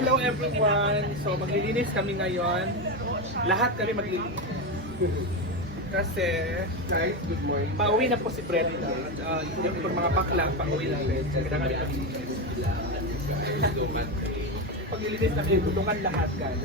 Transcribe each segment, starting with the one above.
Hello everyone! So maglilinis kami ngayon. Lahat kami maglilinis. Kasi Guys, good morning. pauwi na po si Brenda. Yung mga bakla, pauwi na rin. Kailangan kami paglilinis kami, tulungan lahat guys.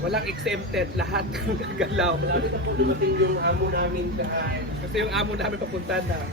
Walang exempted, lahat gagalaw. Malapit na po dumating yung amo namin guys. Kasi yung amo namin papunta na.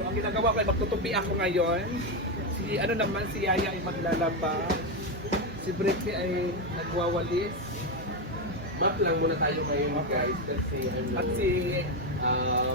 So ang ginagawa ko ay magtutupi ako ngayon. Si Yaya ay maglalaba. Si Britney ay nagwawalis. Map lang muna tayo ngayon guys kasi At si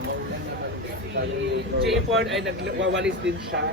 maulan naman kasi tayo Jay Ford ay nagwawalis din siya.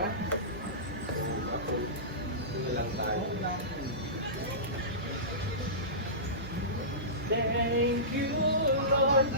Ako, yun na lang tayo. Thank you Lord.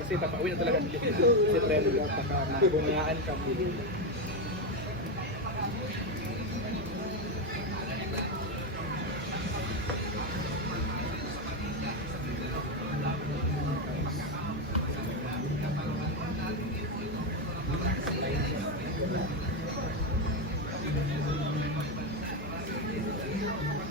Kasi papauwi na talaga si Brenda baka mabungayaan kami.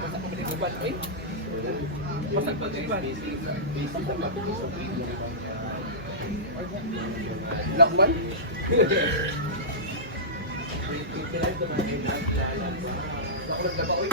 Basta ko pinag-iban, eh? Basta ko pinag-iban. Lakban? Ako naglaba, oy.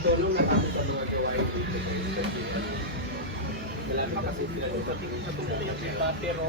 Tulong na kami sa mga gawain dito. Malaki kasi sila sa tingin yung iba, pero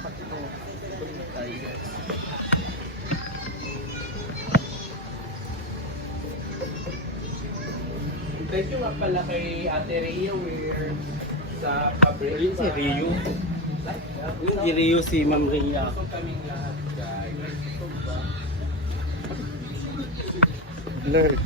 pati ito, tuloy na tayo. Thank you nga pala kay Ate Ria Weir sa pabrika. Yun si Rio. Yung si Rio si Ma'am Ria. So kaming lahat guys. Ito ba? Blurred.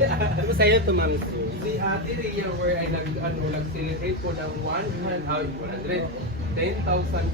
Ano sa'yo ito, Ma'am? Si Ate Ria Weir ay nag-celebrate po ng 110,000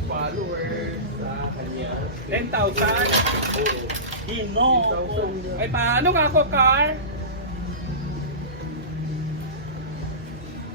followers sa kanya. 10,000? Oo. Dino. 10,000. Ay, paano ka ako, Car?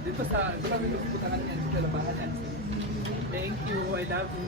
Dito kami nagpupuntahan yan sa labahan. Thank you, I love you.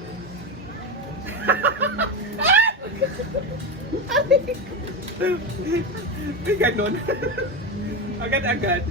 May ganun. Agad-agad.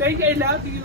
Thank you, I love you.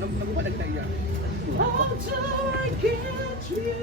Nagpapalag na iyan. How do I get you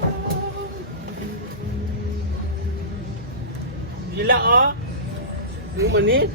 alone? Gila, oh. Yung manit.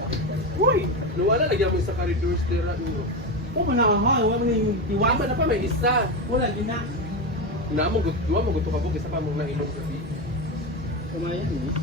Uy! Nawala lagyan mo sa corridors dira. Oh, manaha. Wala mo na yung Iwama na pa may isa. Wala, din na. Mo gusto ka po isa pa mong nainom gabi. Kumayan, eh.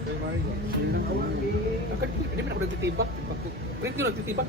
Kay Mario. Hindi mo na ako nagtitibak. Print ko nagtitibak.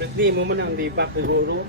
Hindi mo man ang lipak siguro.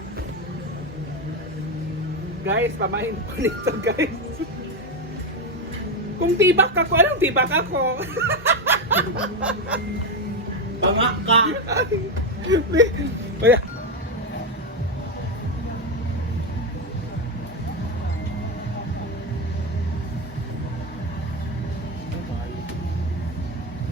Guys, pamahin po nito, guys. Kung tibak ako, anong tibak ako? Banga ka. Kaya,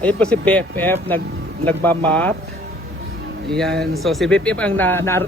ayun po si BFF, nagmamap. Ayan, so si BFF ang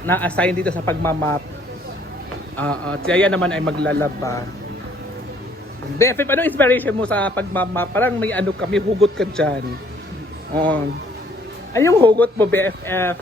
na-assign dito sa pagmamap. Si Yaya naman ay maglalaba. BFF, ano inspiration mo sa pagmamap? Parang may ano ka, may hugot ka dyan. Ano yung hugot mo, BFF?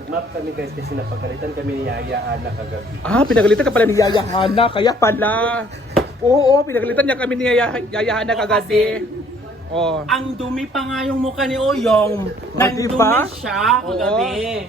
Nag-map kami guys kasi napagalitan kami ni Yaya Ana kagabi. Pinagalitan ka pala ni Yaya Hana, kaya pala. Oo, pinagalitan niya kami ni Yaya Hana kagabi. Ang dumi pa nga yung mukha ni Oyong. Nandumi diba? siya kagabi.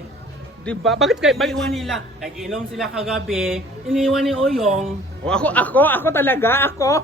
Diba? Bakit kayo? Iniwan nila. Nag-inom sila kagabi. Iniwan ni Oyong. Ako talaga, ako.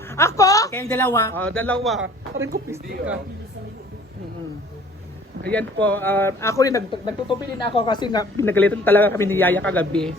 Kayong dalawa. Dalawa. Parang ko pistik ka. Ayan po, ako rin, nagtutupi din ako kasi nga pinagalitan talaga kami ni Yaya kagabi.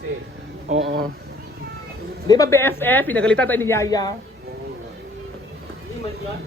Oo. Di ba BFF, pinagalitan tayo ni Yaya?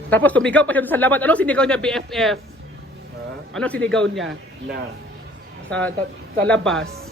Tapos tumigaw pa siya sa labat. Anong sinigaw niya, BFF? Anong sinigaw niya? Na. Sa labas.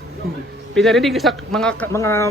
Pinarinig sa mga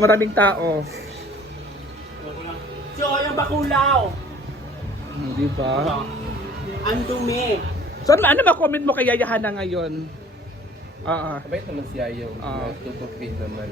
maraming tao. Si Oyong bakulaw. Di ba? Ang dumi. So ano ma-comment mo kay Yaya Hana ngayon? Kabait naman si Ayaw. Tutupi naman.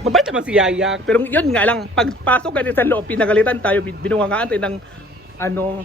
Mabait naman si Yaya. Pero yun nga lang, pagpasok ganyan sa loob, pinagalitan tayo, binungangaan tayo ng ano.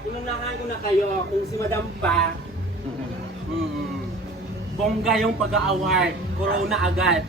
Inunahan ko na kayo kung si Madam pa. Bongga yung pag-award. Corona agad.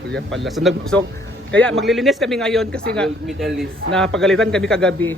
Kaya pala. So, kaya maglilinis kami ngayon kasi nga Gold medalist. napagalitan kami kagabi.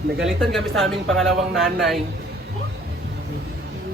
Nagalitan kami sa aming pangalawang nanay.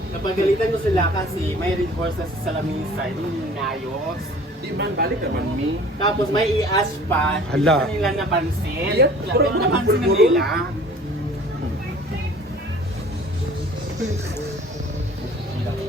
Napagalitan ko sila kasi may reinforce na sa Salamisa. Yung inayos. Di man, balik naman mi. Tapos may i-ash pa. Hala. Hindi nila napansin. Yeah, Pero puro- napansin na puro- nila.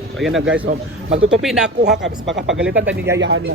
So, ayan na guys. So, magtutupi na ako ha. Kasi baka pagalitan tayo ni Yaya Hana.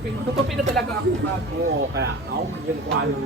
Magtutupi na talaga ako. Oo, kaya ako ganyan ko ano.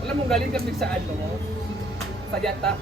Alam mo, galing kami sa ano? Sa yata.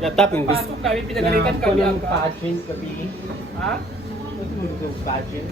Yatapin Pasok kami, pinagalitan kami agad. pageant kami. Ha? Yung pageant.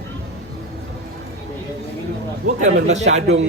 Huwag ka naman masyadong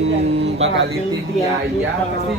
magalitin ni Yaya. Kasi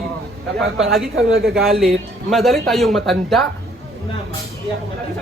kapag palagi kang nagagalit, madali tayong matanda. Hindi ako matanda.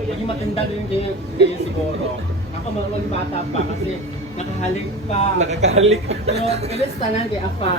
Maging matanda din kayo siguro. Ako maging bata pa kasi nakahalik pa. Nakakahalik. Pero galit tanan kay Apa.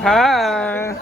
Ha?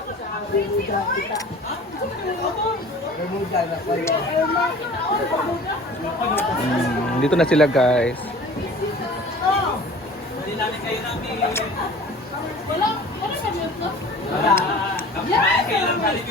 Dito na sila guys.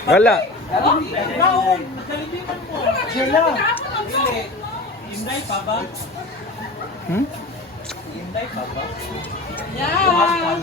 Wala. Hinday pa ba? Hinday pa ba? Yeah!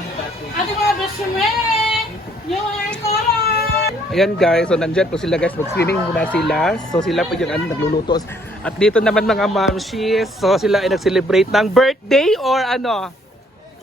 Ate mga best friend! Yung hair color! Ayan guys, so nandyan po sila guys, mag-screening muna sila. So sila po yung nagluluto. At dito naman mga mamshis, so sila ay nag-celebrate ng birthday or ano?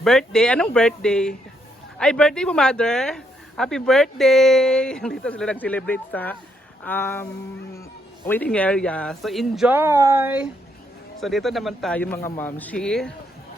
Birthday? Anong birthday? Ay, birthday mo mother! Happy birthday! Dito sila nag-celebrate sa waiting area. So enjoy! So dito naman tayo mga mamshi.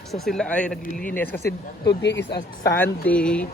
So sila ay naglilinis kasi today is a Sunday.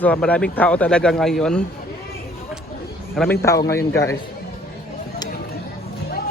So maraming tao talaga ngayon. Maraming tao ngayon guys.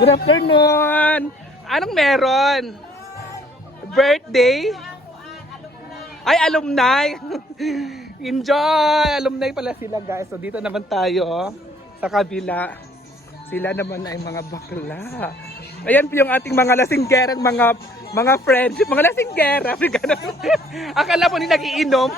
Good afternoon! Anong meron? Birthday? Ay, alumni! Enjoy! Alumni pala sila guys. So dito naman tayo sa kabila. Sila naman ay mga bakla. Ayan po yung ating mga lasinggerang mga friends. Mga lasinggera. Akala mo ni nagiinom.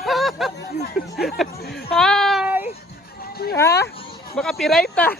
Hi! Ha? Makapiright ta.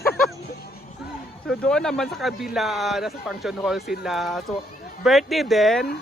So doon naman sa kabila, nasa function hall sila. So birthday din.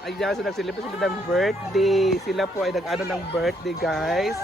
Ayan, so nag-celebrate sila ng birthday. Sila po ay nag-ano ng birthday guys.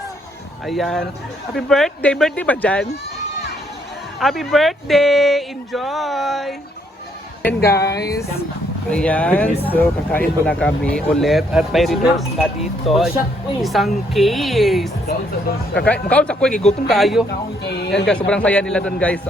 Ayan. Happy birthday! Birthday ba dyan? Happy birthday! Enjoy! And guys, Ayan, so kakain muna kami ulit at may reverse na dito. Isang case. Makaon sa kuwing, igutom kayo. Yan guys, sobrang saya nila doon guys.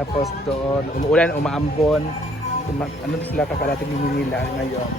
Tapos doon, umuulan, umaambon. Ano sila kakarating nila ngayon.